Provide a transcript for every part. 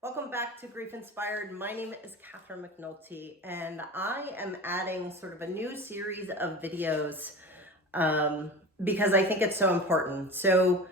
Welcome back to Grief Inspired. My name is Catherine McNulty, and I am adding sort of a new series of videos because I think it's so important. So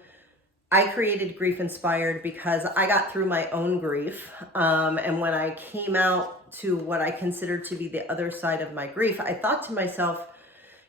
I created Grief Inspired because I got through my own grief. And when I came out to what I considered to be the other side of my grief, I thought to myself,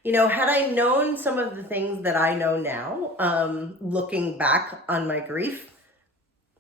had I known some of the things that I know now, looking back on my grief,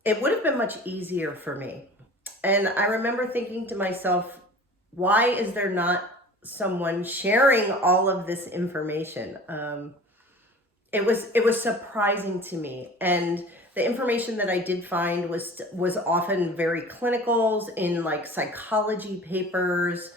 it would have been much easier for me. And I remember thinking to myself, why is there not someone sharing all of this information? It was surprising to me. And the information that I did find was often very clinicals in like psychology papers.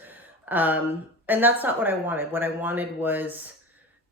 And that's not what I wanted. What I wanted was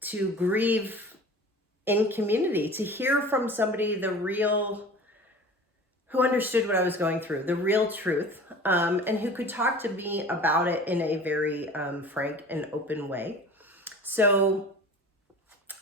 to grieve in community, to hear from somebody who understood what I was going through, the real truth, and who could talk to me about it in a very frank and open way. So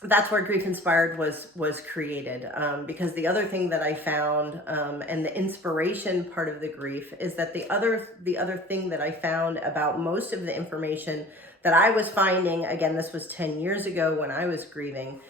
that's where Grief Inspired was created, because the other thing that I found, and the inspiration part of the grief, is that the other thing that I found about most of the information that I was finding, again, this was 10 years ago when I was grieving,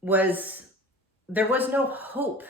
was there was no hope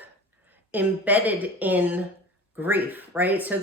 embedded in grief, right? So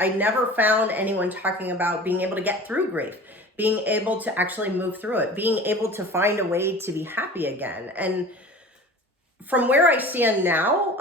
I never found anyone talking about being able to get through grief, being able to actually move through it, being able to find a way to be happy again. And from where I stand now,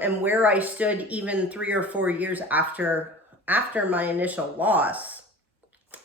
and where I stood even 3 or 4 years after my initial loss,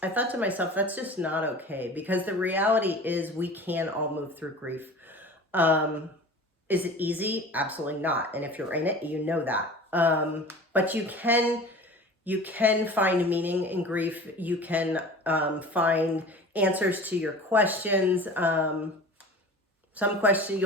I thought to myself, that's just not okay, because the reality is we can all move through grief. Is it easy? Absolutely not. And if you're in it, you know that. But you can find meaning in grief. You can find answers to your questions. You'll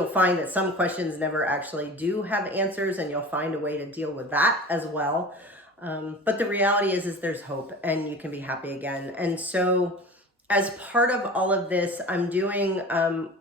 find that some questions never actually do have answers, and you'll find a way to deal with that as well. But the reality is there's hope, and you can be happy again. And so as part of all of this, I'm doing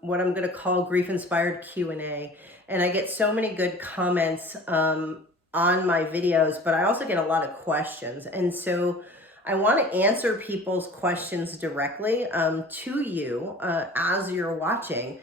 what I'm going to call Grief Inspired Q&A. And I get so many good comments on my videos, but I also get a lot of questions. And so I want to answer people's questions directly to you as you're watching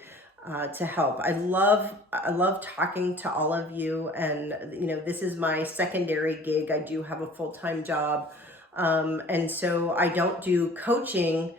to help. I love talking to all of you. And, this is my secondary gig. I do have a full-time job. And so I don't do coaching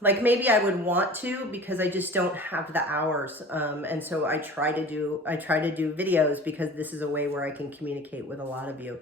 like maybe I would want to, because I just don't have the hours. And so I try to do videos, because this is a way where I can communicate with a lot of you.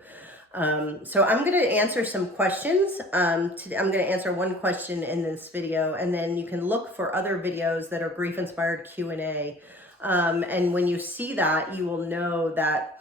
So I'm going to answer some questions. I'm going to answer one question in this video, and then you can look for other videos that are Grief Inspired Q&A. And when you see that, you will know that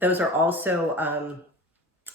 those are also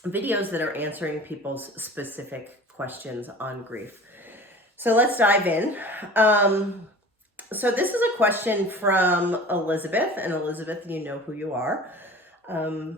videos that are answering people's specific questions on grief. So let's dive in. So this is a question from Elizabeth, and Elizabeth, you know who you are. And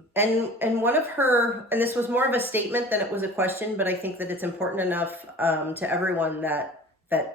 one of her, and this was more of a statement than it was a question, but I think that it's important enough to everyone that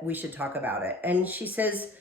we should talk about it. And she says,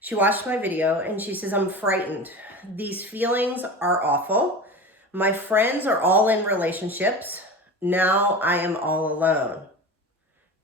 she watched my video, and she says, I'm frightened. These feelings are awful. My friends are all in relationships. Now I am all alone.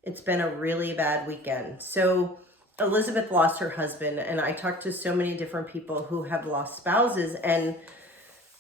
It's been a really bad weekend. So Elizabeth lost her husband, and I talked to so many different people who have lost spouses. And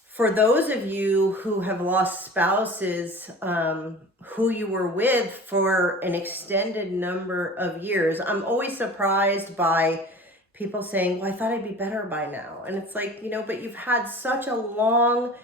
for those of you who have lost spouses, who you were with for an extended number of years, I'm always surprised by people saying, well, I thought I'd be better by now. And it's like, but you've had such a long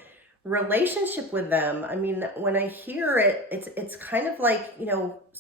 relationship with them. I mean, when I hear it, it's kind of like,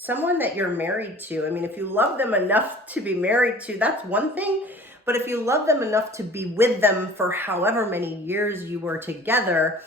someone that you're married to. I mean, if you love them enough to be married to, that's one thing. But if you love them enough to be with them for however many years you were together,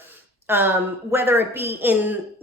whether it be in,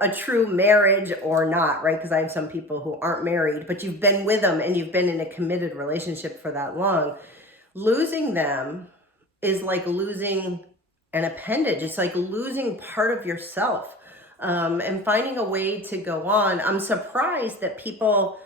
a true marriage or not, right? Because I have some people who aren't married, but you've been with them and you've been in a committed relationship for that long. Losing them is like losing an appendage. It's like losing part of yourself, and finding a way to go on. I'm surprised that people,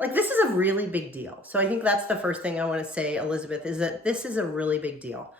like, this is a really big deal. So I think that's the first thing I want to say, Elizabeth, is that this is a really big deal.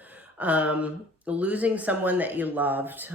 Losing someone that you loved,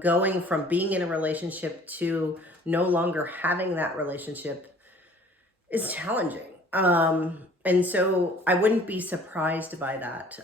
going from being in a relationship to no longer having that relationship is challenging. And so I wouldn't be surprised by that.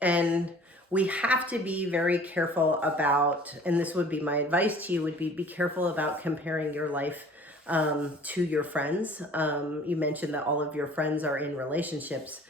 And we have to be very careful about, and this would be my advice to you, would be careful about comparing your life to your friends. You mentioned that all of your friends are in relationships.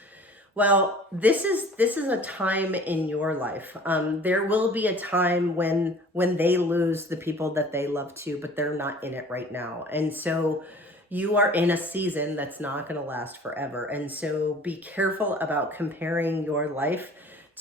Well, this is a time in your life. There will be a time when they lose the people that they love too, but they're not in it right now. And so you are in a season that's not going to last forever. And so be careful about comparing your life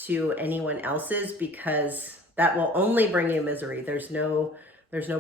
to anyone else's, because that will only bring you misery. There's no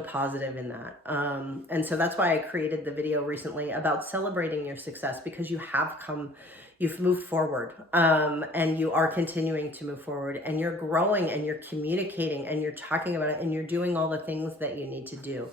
positive in that. And so that's why I created the video recently about celebrating your success, because you've moved forward, and you are continuing to move forward, and you're growing, and you're communicating, and you're talking about it, and you're doing all the things that you need to do.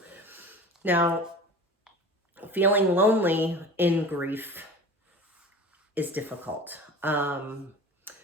Now, feeling lonely in grief is difficult.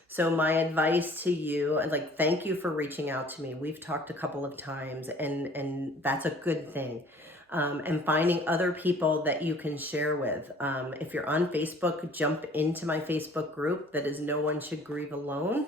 So my advice to you, like, thank you for reaching out to me. We've talked a couple of times, and that's a good thing. And finding other people that you can share with. If you're on Facebook, jump into my Facebook group that is No One Should Grieve Alone.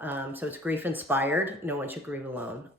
So it's grief inspired. No one should grieve alone.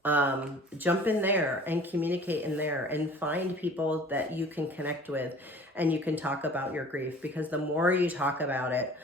Jump in there and communicate in there, and find people that you can connect with, and you can talk about your grief, because the more you talk about it,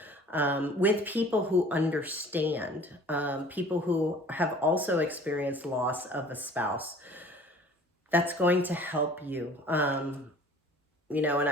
with people who understand, people who have also experienced loss of a spouse, that's going to help you. You know, and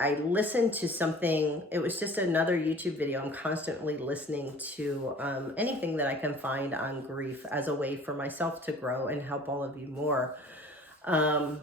I listened to something, it was just another YouTube video. I'm constantly listening to anything that I can find on grief as a way for myself to grow and help all of you more. And,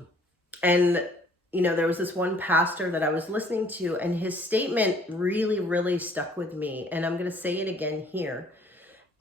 you know, there was this one pastor that I was listening to, and his statement really, really stuck with me. And I'm going to say it again here.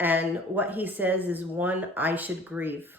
And what he says is, one, I should grieve,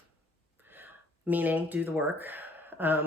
meaning do the work,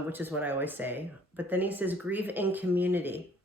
which is what I always say. But then he says, grieve in community.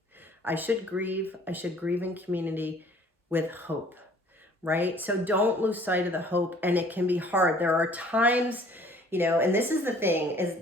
I should grieve in community with hope, right? So don't lose sight of the hope. And it can be hard. There are times, you know, and this is the thing, is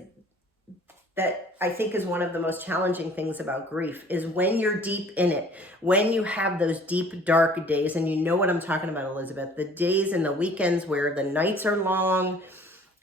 that I think is one of the most challenging things about grief, is when you're deep in it, when you have those deep, dark days, and you know what I'm talking about, Elizabeth, the days and the weekends where the nights are long,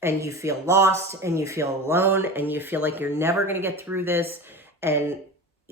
and you feel lost, and you feel alone, and you feel like you're never going to get through this, and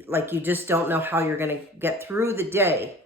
like you just don't know how you're going to get through the day.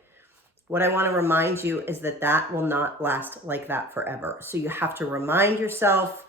What I want to remind you is that that will not last like that forever. So you have to remind yourself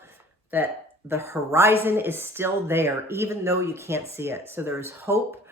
that the horizon is still there, even though you can't see it. So there's hope.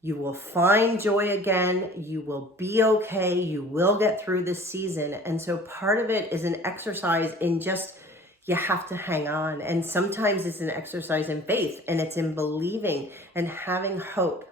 You will find joy again. You will be okay. You will get through this season. And so part of it is an exercise in just, you have to hang on. And sometimes it's an exercise in faith, and it's in believing and having hope,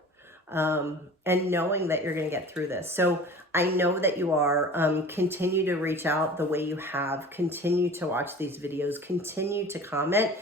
and knowing that you're going to get through this. So I know that you are. Continue to reach out the way you have. Continue to watch these videos. Continue to comment,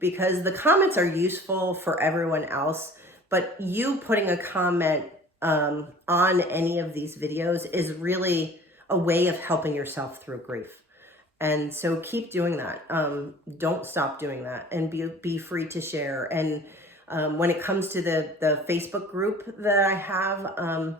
because the comments are useful for everyone else. But you putting a comment on any of these videos is really a way of helping yourself through grief. And so keep doing that. Don't stop doing that, and be free to share. And when it comes to the Facebook group that I have,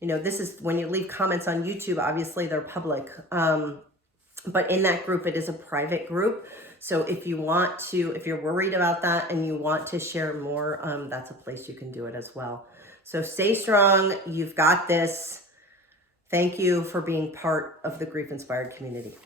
you know, this is when you leave comments on YouTube, obviously they're public. But in that group, it is a private group. So if you want to, if you're worried about that and you want to share more, that's a place you can do it as well. So stay strong. You've got this. Thank you for being part of the Grief Inspired community.